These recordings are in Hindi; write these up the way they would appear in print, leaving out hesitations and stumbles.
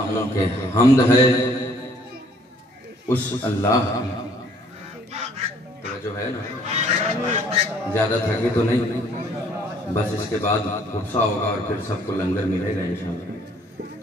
हूँ कि हम्द है उस अल्लाह की जो है ना, ज्यादा थके तो नहीं, बस इसके बाद गुस्सा होगा और फिर सबको लंगर मिलेगा इंशाल्लाह।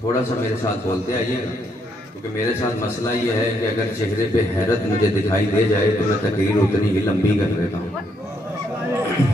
थोड़ा सा मेरे साथ बोलते आइएगा, क्योंकि मेरे साथ मसला ये है कि अगर चेहरे पे हैरत मुझे दिखाई दे जाए तो मैं तकरीर उतनी ही लंबी कर देता हूँ।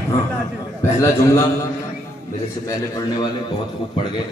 हाँ, पहला जुमला मेरे से पहले पढ़ने वाले बहुत खूब पढ़ गए,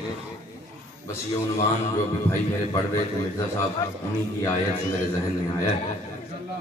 बस ये उन्वान जो अभी भाई मेरे पढ़ रहे थे मिर्जा साहब, उन्हीं की आयत से मेरे जहन में आया है।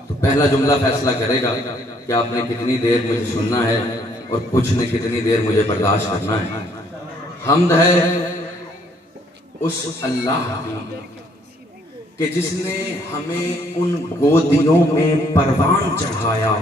तो पहला जुमला फैसला करेगा कि आपने कितनी देर मुझे सुनना है और कुछ ने कितनी देर मुझे बर्दाश्त करना है। हम्द है उस अल्लाह की कि जिसने हमें उन गोदियों में परवान चढ़ाया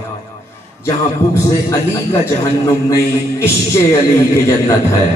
जहां भूख से अली का जहन्नुम नहीं, इश्क़े अली की जन्नत है।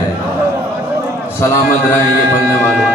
सलामत रहे ये पढ़ने वाले।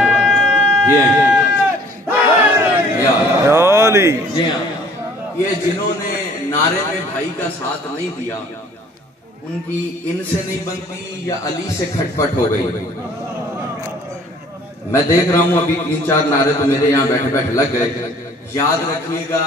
जी हाँ, ये जिन्होंने नारे में भाई का साथ नहीं दिया उनकी इनसे नहीं बनती या अली से खटपट हो गई। मैं देख रहा हूं अभी 3-4 नारे तो मेरे यहाँ बैठे बैठे लग गए। याद रखिएगा,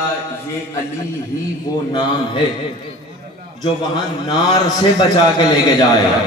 ये अली ही वो नाम है जो वहां नार से बचा के लेके जाएगा।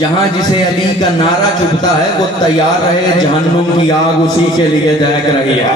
यहां जिसे अली का नारा चुभता है वो तैयार रहे, जहन्नुम की आग उसी के लिए दहक रही है।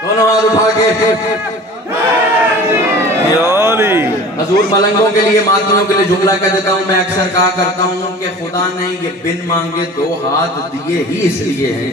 दोनों हाथ उठा के हजूर मलंगों के लिए, मातियों के लिए जुमला कह देता हूं। मैं अक्सर कहा करता हूं कि खुदा ने ये बिन मांगे 2 हाथ दिए ही इसलिए हैं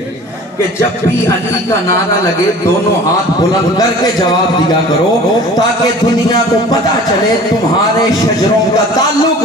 कि जब भी अली का नारा लगे दोनों हाथ बुलंद करके जवाब दिया करो, ताकि दुनिया को पता चले तुम्हारे शजरों का ताल्लुक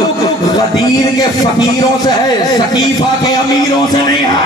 गदीर के फकीरों से है, सकीफा के अमीरों से नहीं है।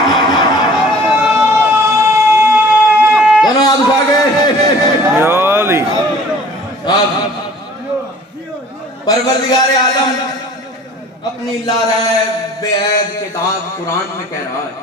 दोनों हाथ उठा के परवरदिगारे आलम अपनी लाराए बेअद किताब कुरान में कह रहा है,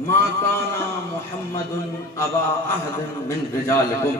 मा काना मुहम्मदुन अबा अहदन मिन रिजालिकुम।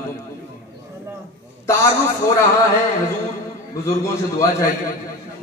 तारुफ हो रहा है, हुजूर बुजुर्गों से दुआ चाहिए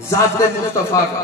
ज़ात मुस्तफा का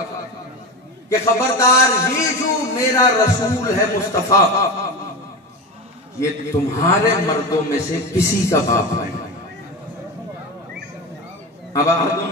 कि खबरदार ये जो मेरा रसूल है मुस्तफा, ये तुम्हारे मर्दों में से किसी का बाप नहीं। अबा अहदुन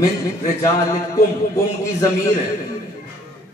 मिन रिजालिकुम, कुम की ज़मीर है।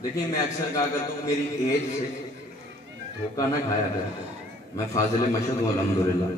देखिए मैं अक्सर कहा करता हूँ मेरी एज से धोखा ना खाया कर, मैं फाजिल मशहद हूँ अल्हम्दुलिल्लाह।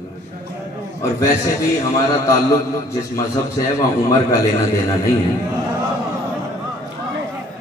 और वैसे भी हमारा ताल्लुक जिस मजहब से है वहाँ उम्र का लेना देना नहीं है।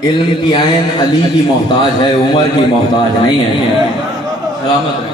इल्म की आयन अली की मोहताज है, उम्र की मोहताज नहीं है। सलामत रहे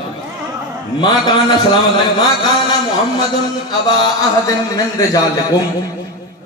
माँ काना, सलामत रहे माँ काना मुहम्मदुन अबा अहदिन मिन रिजालिकुम।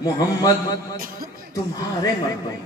मोहम्मद तुम्हारे मर्दों में।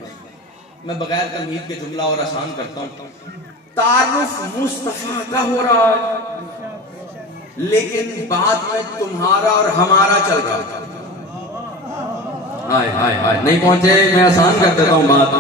मैं बगैर तमहीद के जुमला और आसान करता हूँ। तारुफ मुस्तफा का हो रहा है, लेकिन बात में तुम्हारा और हमारा चल रहा है। हाय हाय हाय, नहीं पहुंचे, मैं आसान कर देता हूँ बात।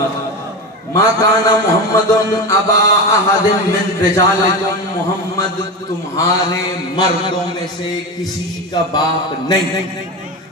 मा काना मुहम्मदुन अबा अहदिन मिन रिजालिकुम, मोहम्मद तुम्हारे मर्दों में से किसी का बाप नहीं।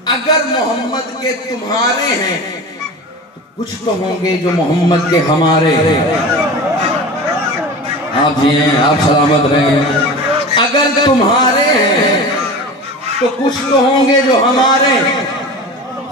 अगर मोहम्मद के तुम्हारे हैं तो कुछ तो होंगे जो मोहम्मद के हमारे हैं। आप जी हैं, आप सलामत रहें। अगर तुम्हारे हैं तो कुछ तो होंगे जो हमारे।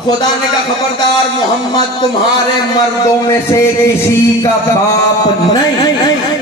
खुदा ने कहा खबरदार मोहम्मद तुम्हारे मर्दों में से किसी का बाप नहीं।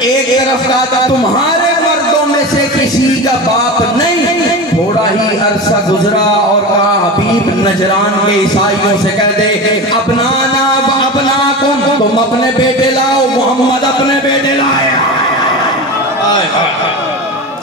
एक तरफ कहा था तुम्हारे मर्दों में से किसी का बाप नहीं। थोड़ा ही अरसा गुजरा और कहा हबीब नजरान के ईसाइयों से कह दे अपनाना अपनाकुम, तुम अपने बेटे लाओ। मोहम्मद अपने बेटे लाए।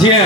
जी हाँ,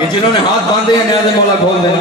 ये जिन्होंने हाथ बांधे हैं न्याज़ मौला खोल देना।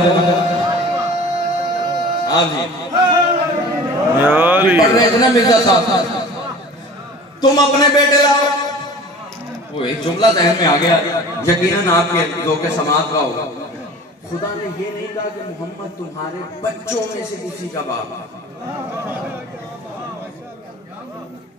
आप जी पढ़ रहे थे ना मिर्जा साहब, तुम अपने बेटे लाओ। वो एक जुमला जहन में आ गया, यकीनन आपके दो के समाज का होगा। खुदा ने ये नहीं कहा कि मोहम्मद तुम्हारे बच्चों में से किसी का बाप,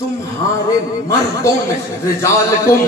तुम्हारे मर्दों में से। रिजालकुम,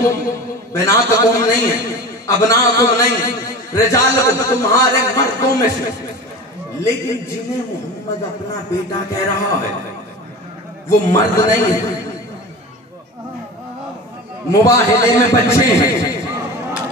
बिनातकुम नहीं है, अबनाकुम नहीं, रिजालकुम तुम्हारे मर्दों में से। लेकिन जिन्हें मोहम्मद अपना बेटा कह रहा है वो मर्द नहीं है। मुबाहिले में बच्चे हैं।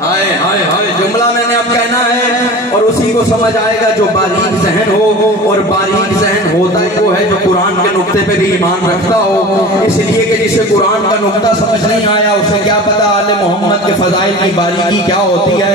हाय हाय हाय, जुमला मैंने अब कहना है और उसी को समझ आएगा जो बारीक ज़हन हो, और बारीक ज़हन होता ही वो है जो कुरान के नुक्ते पे भी ईमान रखता हो। इसलिए कि जिसे कुरान का नुक्ता समझ नहीं आया उसे क्या पता आले मोहम्मद के फजाइल की बारीकी क्या होती है।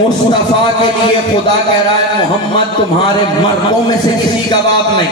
मुस्तफ़ा के लिए खुदा कह रहा है मोहम्मद तुम्हारे मर्दों में से किसी का बाप नहीं,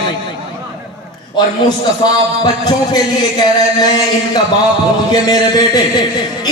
और मुस्तफा बच्चों के लिए कह रहे हैं मैं इनका बाप हूं, ये मेरे बेटे।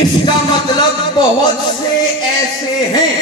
इसका मतलब बहुत से ऐसे हैं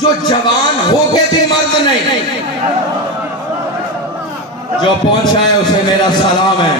जो जवान होके भी मर्द नहीं। जो पहुंचा है उसे मेरा सलाम है।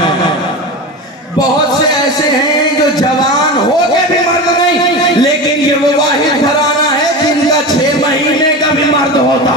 बहुत से ऐसे हैं जो जवान होके भी मर्द नहीं, लेकिन ये वो वाहिद घराना है जिनका 6 महीने का भी मर्द होता।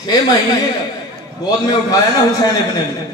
6 महीने गोद में उठाया ना हुसैन इब्न अली।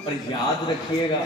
और याद रखिएगा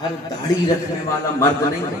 हर दाढ़ी रखने वाला मर्द नहीं है।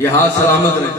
ये हाथ सलामत रहे।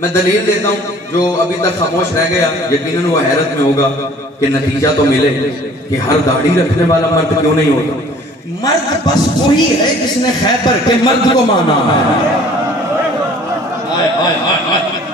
मैं दलील देता हूं, जो अभी तक खामोश रह गया यकीनन वो हैरत में होगा कि नतीजा तो मिले कि हर दाढ़ी रखने वाला मर्द क्यों नहीं होता। मर्द बस वही है जिसने खैबर के मर्द को माना है।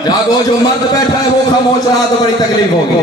जागो, जो मर्द बैठा है वो खामोश रहा तो बड़ी तकलीफ होगी।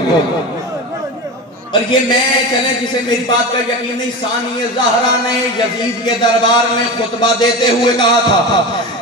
और ये मैं चले जिसे मेरी बात का यकीन नहीं, सानिया ज़हरा ने यजीद के दरबार में खुतबा देते हुए कहा था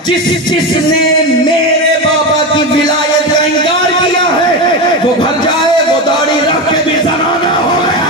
जिसने मेरे बाबा की विलायत का इनकार किया है वो घर जाए, वो दाढ़ी रख के भी ज़नाना हो गया।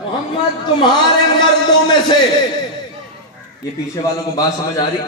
मोहम्मद तुम्हारे मर्दों में से, ये पीछे वालों को बात समझ आ रही?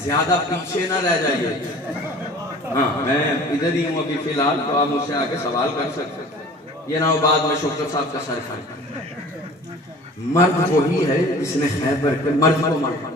ज्यादा पीछे ना रह जाइए। हाँ, मैं इधर ही हूँ अभी फिलहाल, तो आप मुझसे आके सवाल कर सकते हैं। ये ना हो बाद में शौकत साहब का सर खाए। मर्द वही है जिसने खैबर के मर्द को मारा।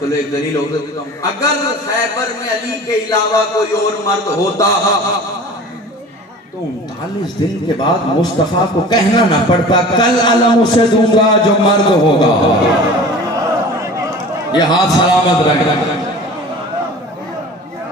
चलो एक दलील और देता हूँ। अगर खैबर में अली के अलावा कोई और मर्द होता तो 39 दिन के बाद मुस्तफा को कहना ना पड़ता कल अलम उसे दूंगा जो मर्द होगा। ये हाथ सलामत रहे।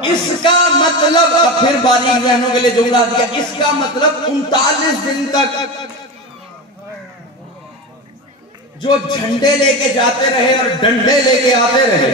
इसका मतलब, फिर बारीक बहनों के लिए जुमला दिया, इसका मतलब 39 दिन तक जो झंडे लेके जाते रहे और डंडे लेके आते रहे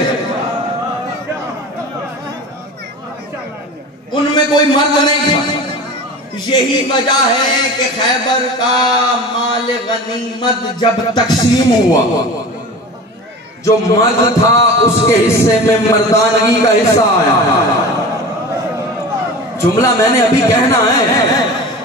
उनमें कोई मर्द नहीं था। यही वजह है कि खैबर का माल गनीमत जब तकसीम हुआ, जो मर्द था उसके हिस्से में मर्दानगी का हिस्सा आया। जुमला मैंने अभी कहना है,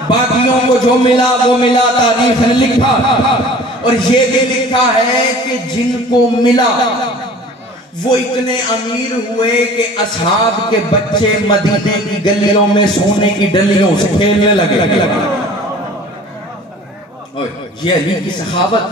बाकियों को जो मिला वो मिला, तारीख ने लिखा। और ये भी लिखा है कि जिनको मिला वो इतने अमीर हुए कि असहाब के बच्चे मदीने की गलियों में सोने की डलियों से खेलने लगे। ये अली की सखावत,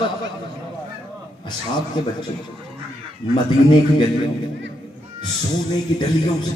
असहाब के बच्चे मदीने की गलियों में सोने की डलियों से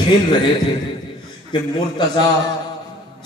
खेल रहे थे कि मुर्तजा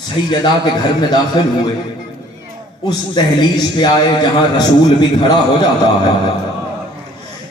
सैयदा के घर में दाखिल हुए। उस दहलीज पे आए जहां रसूल भी खड़ा हो जाता है।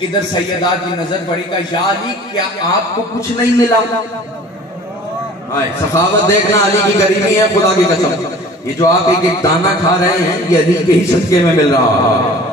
इधर सैयदा की नजर पड़ी का, या अली क्या आपको कुछ नहीं मिला? सखावत देखना, अली की गरीबी है खुदा की कसम। ये जो आप एक एक दाना खा रहे हैं ये अली के ही सदके में मिल रहा है।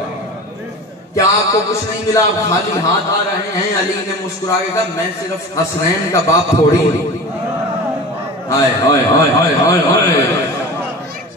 क्या आपको कुछ नहीं मिला? आप खाली हाथ आ रहे हैं? अली ने मुस्कुरा के कहा मैं सिर्फ हसनैन का बाप थोड़ी हूं। हाय हाय हाय हाय हाय हाय,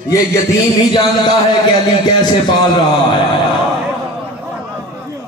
ये यतीम ही जानता है कि अली कैसे पाल रहा है।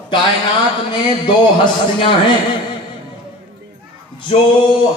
कायनात में 2 हस्तियां हैं जो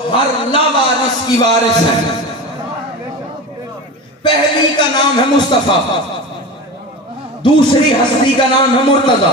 हर लावारिस की वारिस है। पहली का नाम है मुस्तफा, दूसरी हस्ती का नाम है मुर्तजा।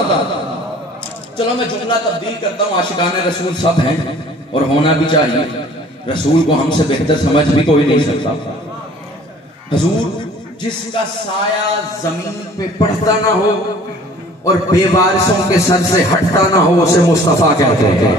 चलो मैं जुमला तब्दील करता हूं। आशिकाने रसूल सब हैं और होना भी चाहिए। रसूल को हमसे बेहतर समझ भी कोई नहीं सकता। हुजूर जिसका साया जमीन पे पड़ता ना हो और बेवारिसों के सर से हटता ना हो उसे मुस्तफा कहते हैं।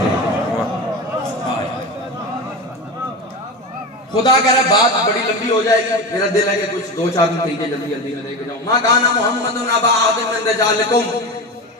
खुदा कह रहा है बात बड़ी लंबी हो जाएगी, मेरा दिल है कि कुछ 2-4 नतीजे जल्दी जल्दी में लेके जाऊं। मा काना मुहम्मदुन अबा अहदिन मिन रिजालिकुम,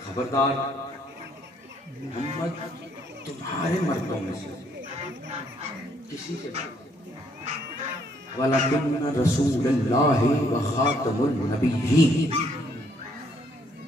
खबरदार मोहम्मद तुम्हारे मर्दों में से किसी से वलाकिन्न रसूलुल्लाहि व खातमुन नबिय्यीन,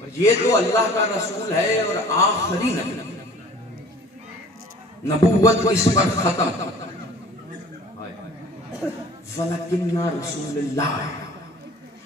और ये तो अल्लाह का रसूल है और आखिरी नबी, नबूवत इस पर खत्म। वलाकिन्न रसूलुल्लाह,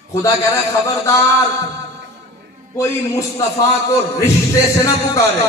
खुदा कह रहा है खबरदार कोई मुस्तफा को रिश्ते से ना पुकारे,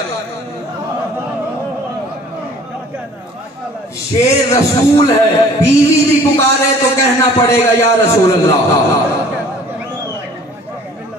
ये रसूल है, बीवी भी पुकारे तो कहना पड़ेगा या रसूल अल्लाह।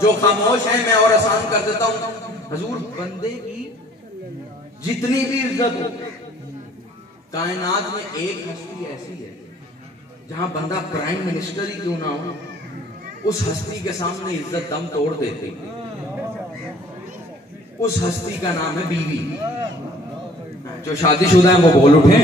जो खामोश है मैं और आसान कर देता हूं, हुजूर बंदे की जितनी भी इज्जत हो, कायनात में एक हस्ती ऐसी है जहां बंदा प्राइम मिनिस्टर ही क्यों ना हो, उस हस्ती के सामने इज्जत दम तोड़ देती, उस हस्ती का नाम है बीवी। जो शादीशुदा है वो बोल उठे,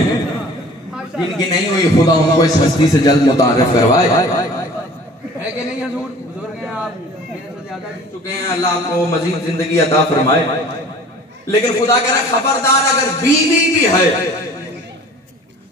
जिनकी नहीं हुई खुदा उनको इस हस्ती से जल्द मुतारिफ करवाए, है कि नहीं हुजूर? बुजुर्ग हैं आप, मेरे से ज्यादा जी चुके हैं, अल्लाह आपको मजीद जिंदगी अता फरमाए। लेकिन खुदा कह रहा है खबरदार अगर बीवी भी है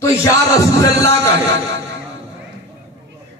तो या रसूल अल्लाह का है।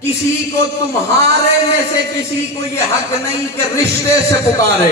किसी को तुम्हारे में से किसी को ये हक नहीं कि रिश्ते से पुकारे,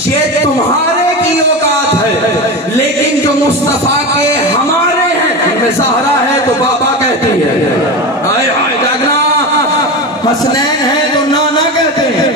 ये तुम्हारे की औकात है। लेकिन जो मुस्तफा के हमारे हैं, उनमें ज़हरा है तो बाबा कहती है, आए आए जागना, हसनैन है तो नाना कहते हैं,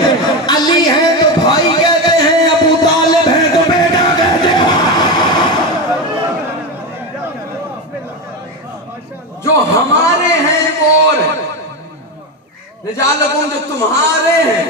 अली है तो भाई कहते हैं, अबू तालिब है तो बेटा कहते हैं। जो हमारे हैं वो रिजालकुम, जो तुम्हारे हैं।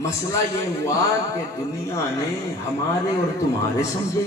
मसला ये हुआ कि दुनिया ने हमारे और तुम्हारे समझे,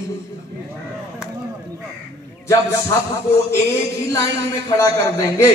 जब सबको एक ही लाइन में खड़ा कर देंगे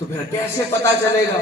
तो फिर कैसे पता चलेगा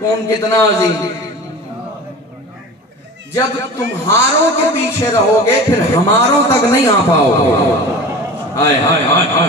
कौन कितना अजीम। जब तुम्हारों के पीछे रहोगे फिर हमारों तक नहीं आ पाओगे। हाय हाय हाय हाय,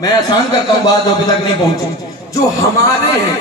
मैं आसान करता हूं बात, जो अभी तक नहीं पहुंची। जो हमारे हैं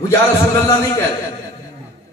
वो या रसूल अल्लाह नहीं कहते,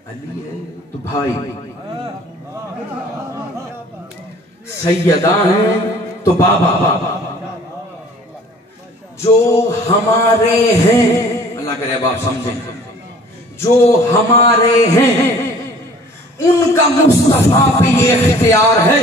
अली है तो भाई, सैयदा है तो बाबा। जो हमारे हैं, अल्लाह करे अब आप समझें, जो हमारे हैं उनका मुस्तफा पे ये इख्तियार है,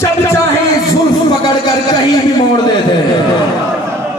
जब चाहे जुल्फ पकड़ कर कहीं भी मोड़ देते हैं।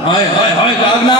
हाय हाय हाय जागना,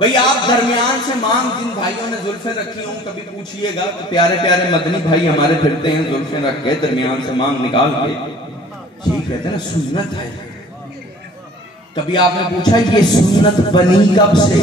भाई आप दरमियान से मांग, जिन भाइयों ने जुल्फे रखी हों कभी पूछिएगा तो प्यारे प्यारे मदनी भाई हमारे फिरते हैं जुल्फे रख के, दरमियान से मांग निकाल के, ठीक कहते हैं ना सुन्नत है। कभी आपने पूछा ये सुन्नत बनी कब से?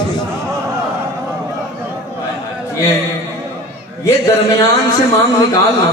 ये दरमियान से मांग निकालना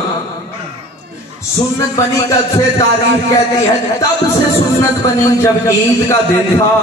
सुन्नत बनी कब से? तारीख कहती है तब से सुन्नत बनी जब ईद का दिन था।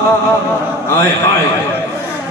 आए आए,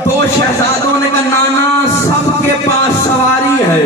दो शहजादों ने कहा नाना सबके पास सवारी है,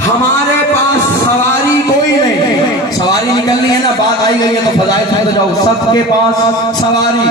हमारे पास सवारी कोई नहीं। सवारी निकलनी है ना, बात आई गई है तो फजाइल सुनते जाओ। सबके पास सवारी,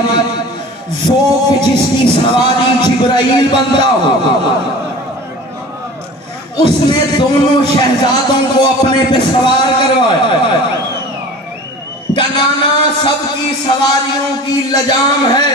वो कि जिसकी सवारी जिब्राइल बनता हो, उसने दोनों शहजादों को अपने पे सवार करवाया। नाना सबकी सवारियों की लजाम है,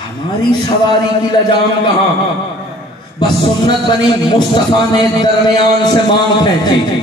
हमारी सवारी की लजाम कहां? बस सुन्नत बनी, मुस्तफा ने दरमियान से मांग खींची,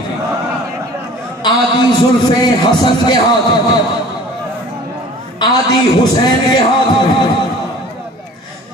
आधी जुल्फे हसन के हाथ में, आधी हुसैन के हाथ में।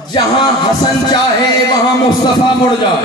जहां हसन चाहे वहां मुस्तफा मुड़ जाए।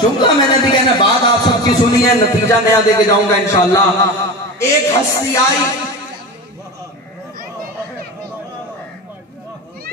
चूंकि मैंने भी कहना बात आप सबकी सुनी है, नतीजा नया देके जाऊंगा इंशाअल्लाह। एक हस्ती आई,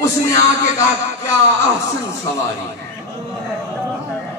उसने आके कहा क्या आसन सवारी,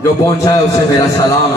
जो पहुंचा है उसे मेरा सलाम।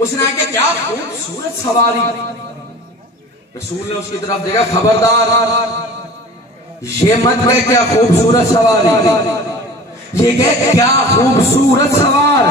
उसने आके क्या खूबसूरत सवारी। रसूल ने उसकी तरफ देखा, खबरदार ये मत कहे क्या खूबसूरत सवारी, ये कहे क्या खूबसूरत सवार,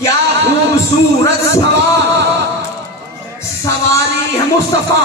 क्या खूबसूरत सवार, सवारी है मुस्तफा।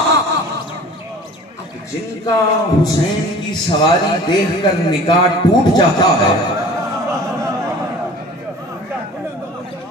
जिनका हुसैन की सवारी देखकर निकाह टूट जाता है,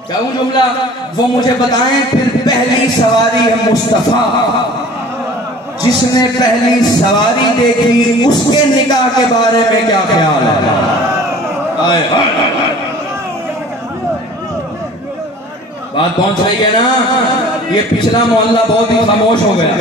क्या वो जुमला, वो मुझे बताएं फिर पहली सवारी है मुस्तफा। जिसने पहली सवारी देखी उसके निकाह के बारे में क्या ख्याल है? बात पहुंच रही है ना? ये पिछला मोहल्ला बहुत ही खामोश हो गया।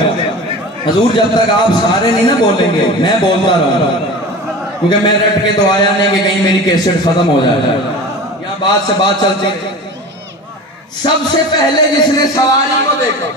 हजूर जब तक आप सारे नहीं ना बोलेंगे मैं बोलता रहूंगा, क्योंकि मैं रट के तो आया नहीं कि कहीं मेरी कैसेट खत्म हो जाए। यहाँ बात से बात चलती है। सबसे पहले जिसने सवारी को देखा,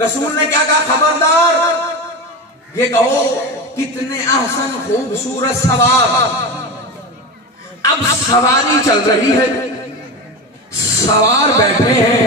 रसूल ने क्या कहा? खबरदार, ये कहो कितने अहसन खूबसूरत सवार। अब सवारी चल रही है, सवार बैठे हैं,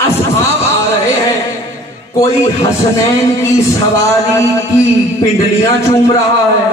असहाब आ रहे हैं, कोई हसनैन की सवारी की पिंडलियां चूम रहा है,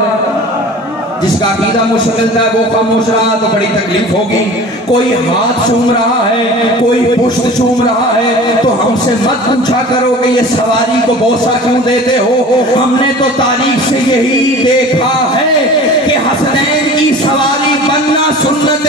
जिसका अकीदा मुश्किल था वो खामोश रहा तो बड़ी तकलीफ होगी। कोई हाथ चूम रहा है, कोई पुष्ट चूम रहा है, तो हमसे मत पूछा करो कि ये सवारी को बोसा क्यों देते हो। हमने तो तारीख से यही देखा है कि हसनैन की सवारी बनना सुन्नत